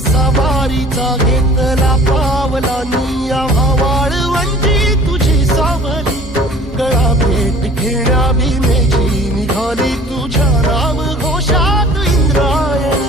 सवारीचा घेतला पावलांनी आम्हा वाळवंटी तुझी सावली गळा भेट घेण्या भीमेची निघाली तुझ्या नाम घोषात इंद्रायणी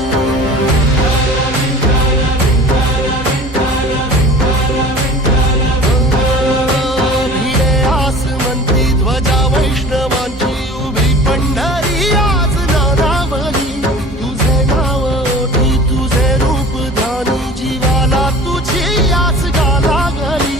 भिडे आसमंती ध्वजा वैष्णवांची उभी पंढरी आज नानावली तुझे नाव ओठी तुझे रूप ध्यानी जीवाला तुझी आस गा लागली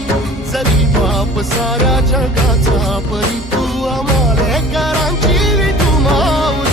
जरी बाप साऱ्या जगाचा परी तू आमालेकरांची विठू माऊली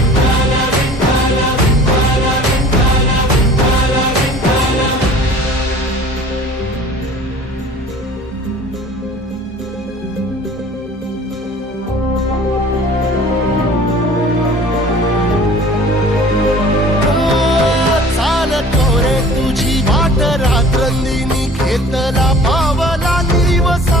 रात्रंदिनी घेतला पावला निवसा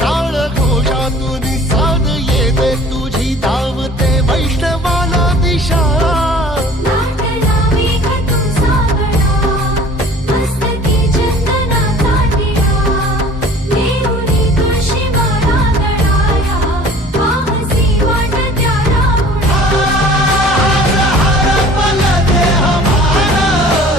काळ घोषातून साध येते तुझी धावते वैष्णवाला दिशा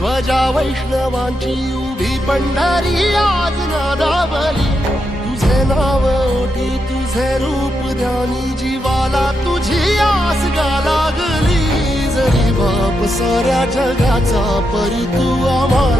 ध्वजा वैष्णवांची उभी पंढरी आज नादावली तुझे नाव ओठी तुझे रूप ध्यानी जीवाला तुझी आस गा लागली जरी बाप साऱ्या जगाचा परी तू आम्हाला